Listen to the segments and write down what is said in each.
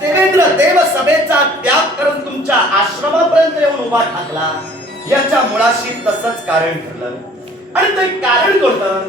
देवेंद्र देव सभेचा त्याग करून तुमच्या आश्रमापर्यंत येऊन उभा ठाकला, याच्या मुळाशी तसंच कारण ठरलं. आणि ते कारण कोणतं?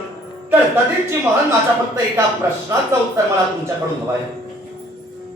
तर ददीची महन माझ्या फक्त एका प्रश्नाचं उत्तर मला तुमच्याकडून हवंय.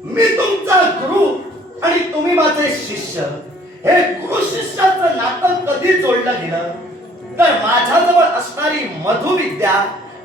मी तुमचा गुरु आणि तुम्ही माझे शिष्य. हे गुरु शिष्याचं नातं कधी जोडलं गेलं? तर माझ्याजवळ असणारी मधुविद्या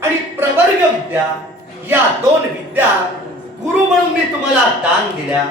आणि प्रवर्ग विद्या, या दोन विद्या गुरु म्हणून मी तुम्हाला दान दिल्या.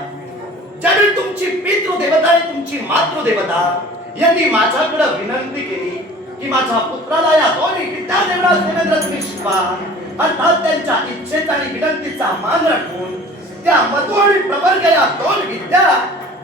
ज्यावेळी तुमची पितृदेवता आणि तुमची मातृदेवता यांनी माझ्याकडे विनंती केली की माझ्या पुत्राला या दोन्ही विद्या देवराज देवेंद्र तुम्ही शिकवा, अर्थात त्यांच्या इच्छेचा आणि विनंतीचा मान राखून त्या मधु आणि प्रवर्ग या दोन विद्या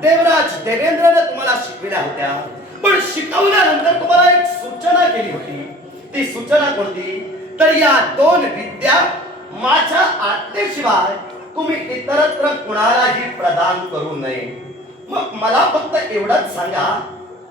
देवराज देवेंद्रने तुम्हाला शिकविल्या होत्या. पण शिकवल्यानंतर तुम्हाला एक सूचना केली होती. ती सूचना कोणती? तर या दोन विद्या माझ्या आज्ञेशिवाय तुम्ही इतरत्र कुणालाही प्रदान करू नये. मग मला फक्त एवढंच सांगा,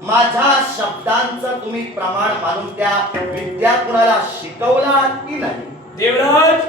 माझ्या शब्दांचं तुम्ही प्रमाण मानून त्या विद्या कुणाला शिकवला की नाही? देवराज,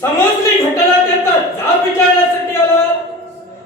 समजली घटना त्याचा जाब विचारण्यासाठी आला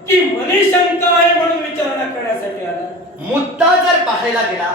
की मनी शंका आहे म्हणून विचारणा करण्यासाठी आला? मुद्दा जर पाहायला गेला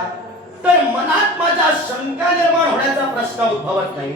तर मनात माझ्या शंका निर्माण होण्याचा प्रश्न उद्भवत नाही.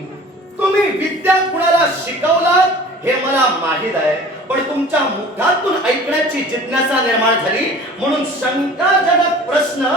तुम्ही विद्या कुणाला शिकवलात हे मला माहित आहे, पण तुमच्या मुखातून ऐकण्याची जिज्ञासा निर्माण झाली म्हणून शंकाजनक प्रश्न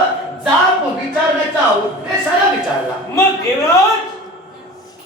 जाब विचारण्याच्या उद्देशाने विचारला. मग देवराज,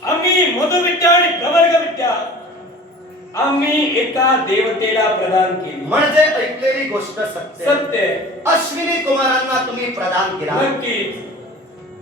आम्ही मधुविद्या आणि प्रवर्ग विद्या आम्ही एका देवतेला प्रदान केली. म्हणजे ऐकलेली गोष्ट सत्य. सत्य. अश्विनी कुमारांना तुम्ही प्रदान केला. नक्कीच.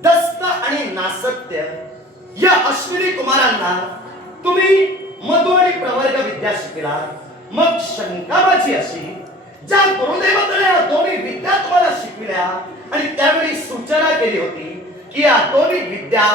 दस्त आणि नासत्य या अश्विनी कुमारांना तुम्ही मधु आणि प्रवर्ग विद्या शिकला. मग शंका माझी अशी, ज्या गुरुदेवाने या दोन्ही विद्या तुम्हाला शिकविल्या आणि त्यावेळी सूचना केली होती की या दोन्ही विद्या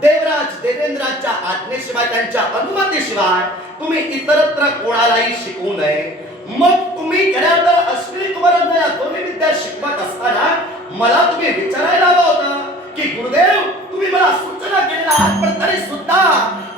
देवराज देवेंद्राच्या आज्ञेशिवाय त्यांच्या अनुमतीशिवाय तुम्ही इतरत्र कोणालाही शिकवू नये, मग तुम्ही खऱ्यात अश्विनी कुमारांना या दोन्ही विद्या शिकवत असताना मला तुम्ही विचारायला हवं होतं की गुरुदेव, तुम्ही मला सूचना केलेल्या आहात पण तरी सुद्धा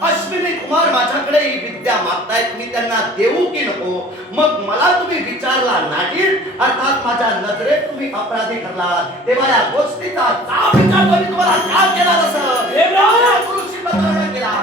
अश्विनी कुमार माझ्याकडे ही विद्या मागतायत, मी त्यांना देऊ की नको? मग मला तुम्ही विचारला नाही, अर्थात माझ्या नजरेत तुम्ही अपराधी ठरलात. तेव्हा या गोष्टीचा जाब विचारतो मी तुम्हाला का केला तसं? गुरुशी पत्र केला.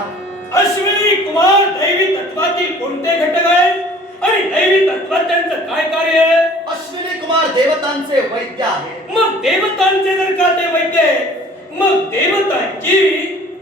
अश्विनी कुमार दैवी तत्वातील कोणते घटक आहेत आणि दैवी तत्वात त्यांचं काय कार्य आहे? अश्विनी कुमार देवतांचे वैद्य आहे. मग देवतांचे जर का ते वैद्य आहे, मग देवतांची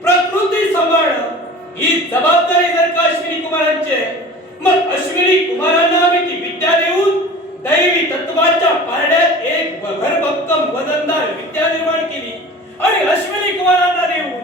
प्रकृती सांभाळणं ही जबाबदारी जर का अश्विनी कुमारांची आहे, मग अश्विनी कुमारांना आम्ही ती विद्या देऊन दैवी तत्वाच्या पारड्यात एक भरभक्कम वजनदार विद्या निर्माण केली आणि अश्विनी कुमारांना देऊन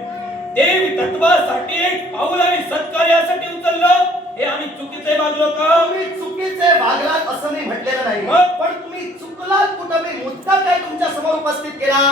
देवी तत्वासाठी एक पाऊल आम्ही सत्कार्यासाठी उचललं. हे आम्ही चुकीचे वागलो का? तुम्ही चुकीचे वागलात असं मी म्हटलेलं नाही, पण तुम्ही चुकलात कुठं? मी मुद्दा काय तुमच्या समोर उपस्थित केला?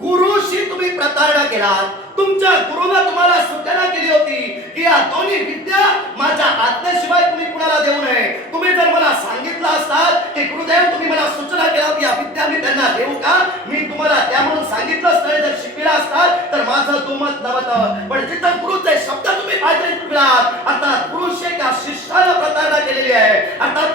गुरुशी तुम्ही प्रतारणा केलात. तुमच्या गुरुने तुम्हाला सूचना केली होती की या दोन्ही विद्या माझ्या आज्ञेशिवाय तुम्ही कुणाला देऊ नये. तुम्ही जर मला सांगितलं असतात की गुरुदेव, तुम्ही मला सूचना केला होती या विद्या मी त्यांना देऊ का, मी तुम्हाला त्या म्हणून सांगितलं असतं. जर शिकविला असतात तर माझं दुमत नव्हतं. पण जिथं गुरुचे शब्द तुम्ही पाहिजे चुकलात. आता गुरुशी एका शिष्याला प्रतारणा केलेली आहे, अर्थात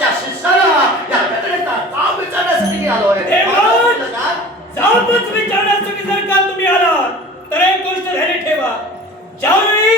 त्या शिष्याला या घटनेचा जाब विचारण्यासाठी आलोय. जाबच विचारण्यासाठी जर का तुम्ही आलात तर एक गोष्ट ध्यानी ठेवा, ज्यावेळी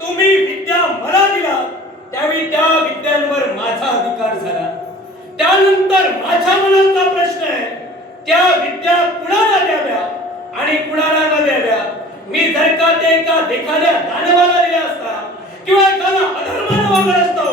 तुम्ही विद्या मला दिला त्यावेळी त्या विद्यांवर माझा अधिकार झाला. त्यानंतर माझ्या मनाचा प्रश्न आहे, त्या विद्या कुणाला द्याव्या आणि कुणाला न द्याव्या. मी जर का ते एखाद्या दानवाला दिल्या असता किंवा एखादा अधर्माला वागला असतो,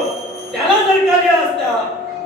त्याला जर का दिल्या असत्या,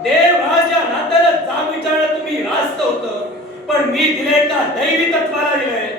देवराज या नात्याला जाब विचारणं तुम्ही रास्त होतं. पण मी दिले का दैवी तत्वाला दिले.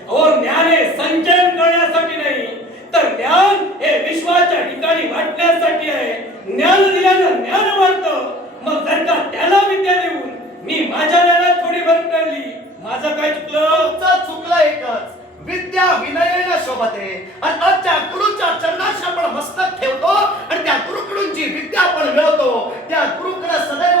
ज्ञान हे संचयन करण्यासाठी नाही, तर ज्ञान हे विश्वाच्या ठिकाणी वाटण्यासाठी आहे. ज्ञान दिल्यानं ज्ञान वाढतं. मग जर का त्याला विद्या देऊन मी माझ्या ज्ञानात थोडी भर पडली, माझं काय चुकलं? चुकलं एकच, विद्या विनयेन शोभते. आणि त्या गुरुच्या चरणाशी आपण मस्तक ठेवतो आणि त्या गुरुकडून जी विद्या आपण मिळवतो त्या गुरुकडे सदैव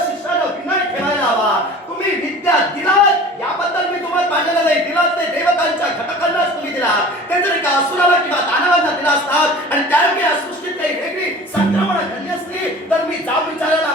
शिष्याला विनय ठेवायला हवा. तुम्ही विद्या दिलात याबद्दल मी तुम्हाला पाहिलेलं नाही. दिलात ते देवतांच्या घटकांनाच तुम्ही दिला. ते जर एका असुराला किंवा दानवांना दिला असतात आणि त्यावेळी या सृष्टीत काही वेगळी संक्रमण घडली असती तर मी जाब विचारायला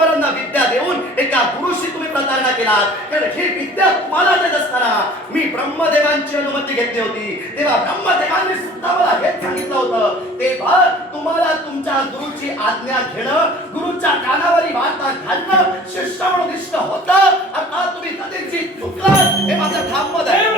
शिष्यकुमारांना विद्या देऊन एका गुरुशी तुम्ही प्रतारणा केलात. तर ही विद्या तुम्हाला देत असताना मी ब्रह्मदेवांची अनुमती घेतली होती. तेव्हा ब्रह्मदेवांनी सुद्धा मला हेच सांगितलं होतं. तेव्हा तुम्हाला तुमच्या गुरुची आज्ञा घेणं, गुरुच्या कानावरी वार्ता घालणं शिष्य म्हणून इष्ट होतं. आता तुम्ही कधीच चुकलात हे माझं ठाम मत आहे.